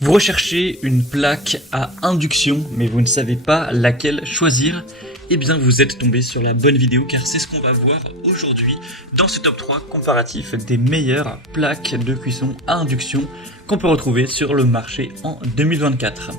Vous recherchez une plaque à induction, mais vous ne savez pas laquelle choisir? Eh bien, vous êtes tombé sur la bonne vidéo, car c'est ce qu'on va voir aujourd'hui dans ce top 3 comparatif des meilleures plaques de cuisson à induction qu'on peut retrouver sur le marché en 2024.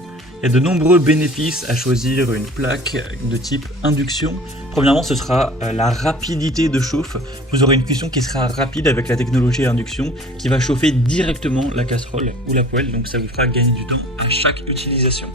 Il y a de nombreux bénéfices à choisir une plaque de type induction. Premièrement, ce sera la rapidité de chauffe. Vous aurez une cuisson qui sera rapide avec la technologie induction qui va chauffer directement la casserole ou la poêle, donc ça vous fera gagner du temps à chaque utilisation.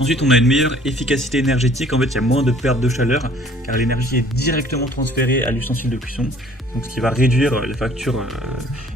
Ensuite, on a une meilleure efficacité énergétique. En fait, il y a moins de perte de chaleur car l'énergie est directement transférée à l'ustensile de cuisson, donc ce qui va réduire la facture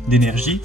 d'énergie.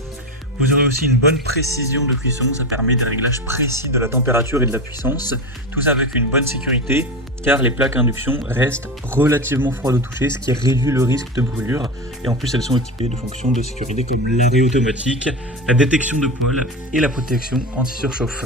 Vous aurez aussi une bonne précision de cuisson, ça permet des réglages précis de la température et de la puissance, tout ça avec une bonne sécurité, car les plaques induction restent relativement froides au toucher, ce qui réduit le risque de brûlure, et en plus elles sont équipées de fonctions de sécurité comme l'arrêt automatique, la détection de poêle et la protection anti-surchauffe.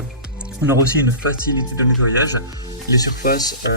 On aura aussi une facilité de nettoyage. Les surfaces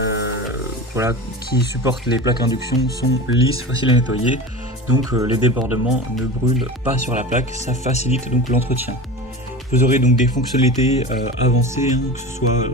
qui supportent les plaques induction sont lisses, faciles à nettoyer, donc les débordements ne brûlent pas sur la plaque, ça facilite donc l'entretien. Vous aurez donc des fonctionnalités avancées, que ce soit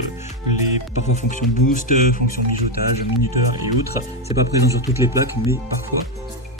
les parfois fonctions boost, fonctions mijotage, minuteur et autres. C'est pas présent sur toutes les plaques, mais parfois.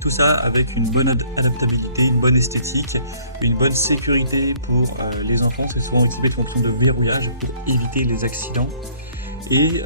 Tout ça avec une bonne adaptabilité, une bonne esthétique, une bonne sécurité pour les enfants. C'est souvent équipé de fonctions de verrouillage pour éviter les accidents. Et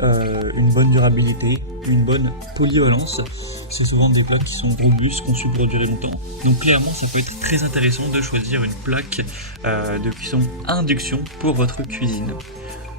une bonne durabilité, une bonne polyvalence. C'est souvent des plaques qui sont robustes, conçues pour durer longtemps. Donc clairement, ça peut être très intéressant de choisir une plaque de cuisson à induction pour votre cuisine.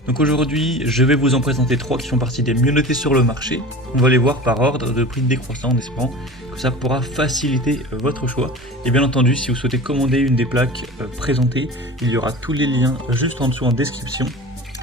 Donc aujourd'hui, je vais vous en présenter 3 qui font partie des mieux notés sur le marché. On va les voir par ordre de prix décroissant en espérant que ça pourra faciliter votre choix. Et bien entendu, si vous souhaitez commander une des plaques présentées, il y aura tous les liens juste en dessous en description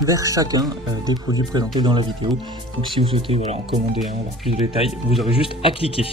vers chacun des produits présentés dans la vidéo. Donc si vous souhaitez en commander un, avoir plus de détails, vous aurez juste à cliquer.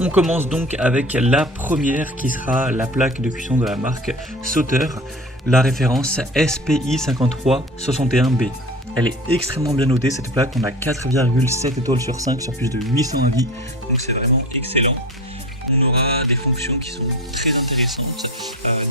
On commence donc avec la première qui sera la plaque de cuisson de la marque Sauter, la référence SPI 5361B. Elle est extrêmement bien notée cette plaque, on a 4,7 étoiles sur 5 sur plus de 800 avis, donc c'est vraiment excellent. On aura des fonctions qui sont très intéressantes.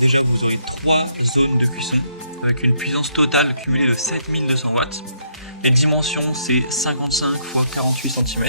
Déjà vous aurez 3 zones de cuisson avec une puissance totale cumulée de 7200 watts. Les dimensions c'est 55 x 48 cm.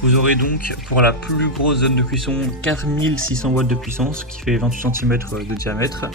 Vous aurez donc pour la plus grosse zone de cuisson 4600 watts de puissance qui fait 28 cm de diamètre,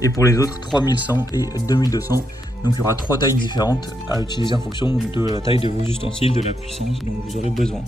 et pour les autres 3100 et 2200. Donc il y aura 3 tailles différentes à utiliser en fonction de la taille de vos ustensiles, de la puissance dont vous aurez besoin.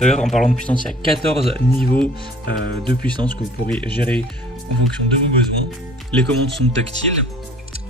D'ailleurs, en parlant de puissance, il y a 14 niveaux de puissance que vous pourrez gérer en fonction de vos besoins. Les commandes sont tactiles.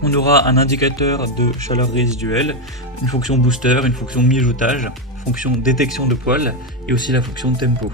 On aura un indicateur de chaleur résiduelle, une fonction booster, une fonction mijotage, fonction détection de poêle et aussi la fonction tempo.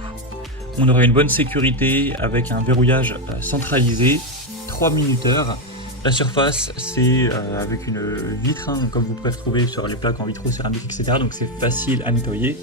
On aura une bonne sécurité avec un verrouillage centralisé, 3 minuteurs. La surface, c'est avec une vitre, comme vous pouvez retrouver sur les plaques en vitraux, céramique, etc. Donc c'est facile à nettoyer.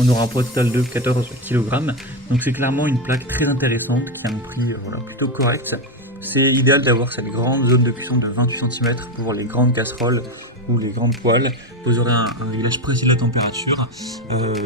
On aura un poids total de 14 kg. Donc c'est clairement une plaque très intéressante qui a un prix plutôt correct. C'est idéal d'avoir cette grande zone de cuisson de 28 cm pour les grandes casseroles ou les grandes poêles. Vous aurez un réglage précis de la température.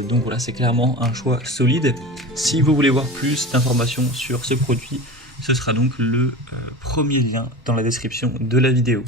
Donc voilà, c'est clairement un choix solide. Si vous voulez voir plus d'informations sur ce produit, ce sera donc le premier lien dans la description de la vidéo.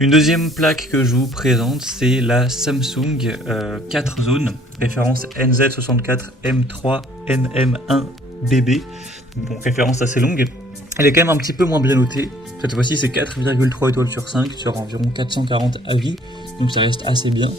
Une deuxième plaque que je vous présente, c'est la Samsung 4 zones, référence NZ64M3NM1BB. Bon, référence assez longue. Elle est quand même un petit peu moins bien notée. Cette fois-ci, c'est 4,3 étoiles sur 5 sur environ 440 avis, donc ça reste assez bien.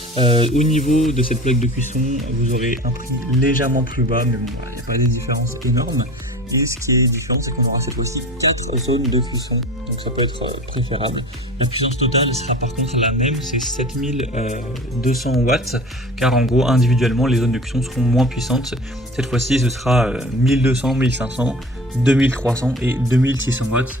Au niveau de cette plaque de cuisson, vous aurez un prix légèrement plus bas, mais bon, il n'y a pas des différences énormes. Et ce qui est différent, c'est qu'on aura cette fois-ci 4 zones de cuisson, donc ça peut être préférable. La puissance totale sera par contre la même, c'est 7200 watts, car en gros, individuellement, les zones de cuisson seront moins puissantes. Cette fois-ci, ce sera 1200, 1500, 2300 et 2600 watts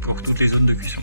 pour toutes les zones de cuisson.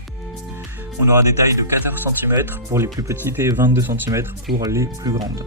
On aura des tailles de 14 cm pour les plus petites et 22 cm pour les plus grandes.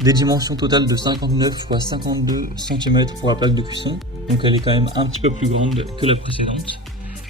Des dimensions totales de 59 x 52 cm pour la plaque de cuisson, donc elle est quand même un petit peu plus grande que la précédente.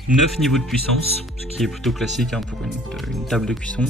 9 niveaux de puissance, ce qui est plutôt classique pour une table de cuisson.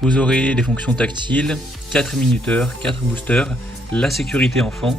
Vous aurez des fonctions tactiles, 4 minuteurs, 4 boosters, la sécurité enfant,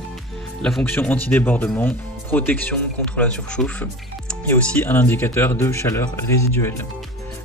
la fonction anti-débordement, protection contre la surchauffe et aussi un indicateur de chaleur résiduelle.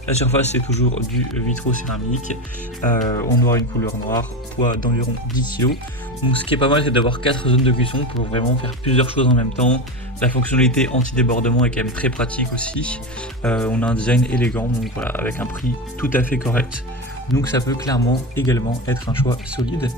La surface c'est toujours du vitro-céramique, on aura une couleur noire, poids d'environ 10 kg. Donc ce qui est pas mal, c'est d'avoir 4 zones de cuisson pour vraiment faire plusieurs choses en même temps. La fonctionnalité anti-débordement est quand même très pratique aussi. On a un design élégant, donc voilà, avec un prix tout à fait correct. Donc ça peut clairement également être un choix solide.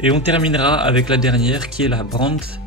Et on terminera avec la dernière qui est la Brandt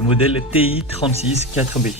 modèle TI36 4B.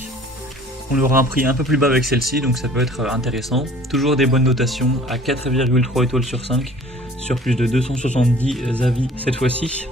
On aura un prix un peu plus bas avec celle-ci, donc ça peut être intéressant. Toujours des bonnes notations à 4,3 étoiles sur 5, sur plus de 270 avis cette fois-ci.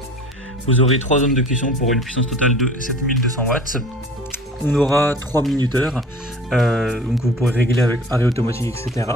Vous aurez 3 zones de cuisson pour une puissance totale de 7200 watts. On aura 3 minuteurs, donc vous pourrez régler avec arrêt automatique, etc.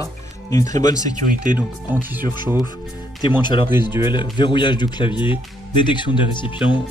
Une très bonne sécurité, donc anti-surchauffe, témoin de chaleur résiduelle, verrouillage du clavier, détection des récipients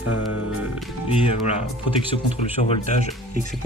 et voilà, protection contre le survoltage, etc.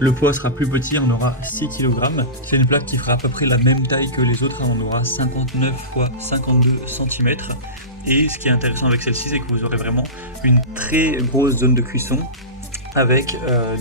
Le poids sera plus petit, on aura 6 kg. C'est une plaque qui fera à peu près la même taille que les autres, on aura 59 x 52 cm. Et ce qui est intéressant avec celle-ci, c'est que vous aurez vraiment une très grosse zone de cuisson avec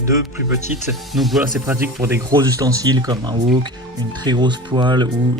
deux plus petites. Donc voilà, c'est pratique pour des gros ustensiles comme un wok, une très grosse poêle ou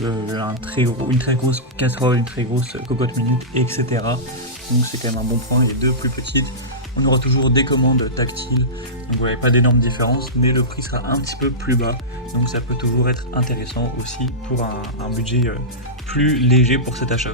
une très grosse casserole, une très grosse cocotte minute, etc. Donc c'est quand même un bon point, les deux plus petites. On aura toujours des commandes tactiles, donc vous n'avez pas d'énormes différences, mais le prix sera un petit peu plus bas, donc ça peut toujours être intéressant aussi pour un budget plus léger pour cet achat.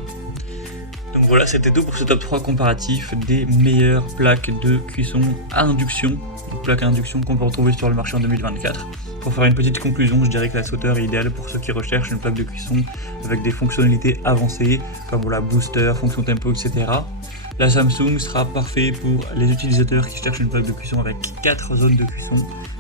Donc voilà, c'était tout pour ce top 3 comparatif des meilleures plaques de cuisson à induction, plaques à induction qu'on peut retrouver sur le marché en 2024. Pour faire une petite conclusion, je dirais que la Sauter est idéale pour ceux qui recherchent une plaque de cuisson avec des fonctionnalités avancées, comme voilà, booster, fonction tempo, etc. La Samsung sera parfait pour les utilisateurs qui cherchent une plaque de cuisson avec 4 zones de cuisson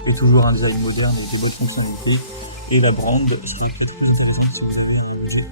et toujours un design moderne et de bonnes fonctionnalités. Et la Brandt sera peut-être plus intéressante si vous avez un budget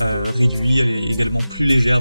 un peu plus réduit et également plus léger,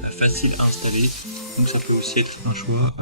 plus facile à installer. Donc ça peut aussi être un choix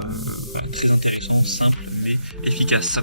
très intéressant, simple mais efficace.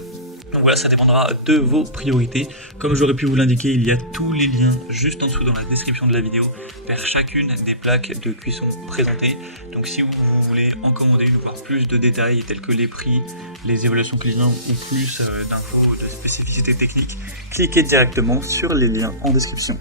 Donc voilà, ça dépendra de vos priorités. Comme j'aurais pu vous l'indiquer, il y a tous les liens juste en dessous dans la description de la vidéo vers chacune des plaques de cuisson présentées. Donc si vous voulez en commander une, voire plus de détails tels que les prix, les évaluations clients ou plus d'infos de spécificités techniques, cliquez directement sur les liens en description.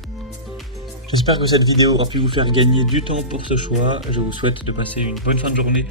J'espère que cette vidéo aura pu vous faire gagner du temps pour ce choix. Je vous souhaite de passer une bonne fin de journée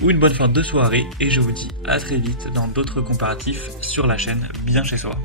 ou une bonne fin de soirée et je vous dis à très vite dans d'autres comparatifs sur la chaîne Bien Chez Soi.